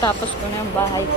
Matatapos ko na yung bahay ko.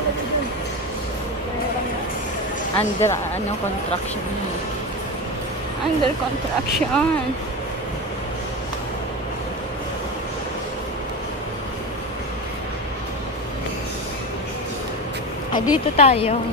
Under, construction. Under construction. Dito tayo.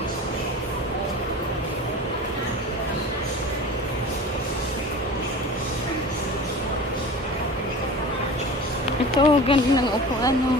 Ito, ganda ng upuan, no?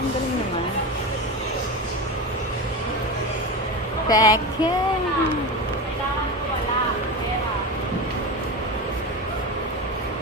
Ang galing naman. Peke.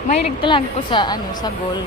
Mahilig talaga ko sa, sa gold.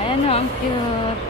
Ayan, no, ang cute.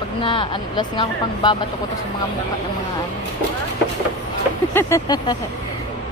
Pag alas nga ako pang babato ko to sa mga mukha ng mga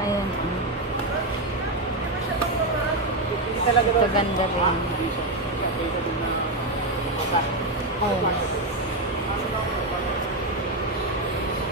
Ayan. Ito ganda rin. Oh.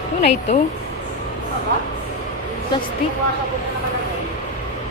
Ito na ito. Plastic.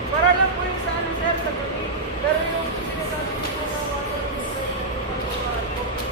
Para lang po yung sa sir, sa pero yung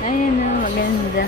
Ayan na, maganda.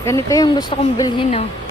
Ganito yung gusto kong bilhin, no?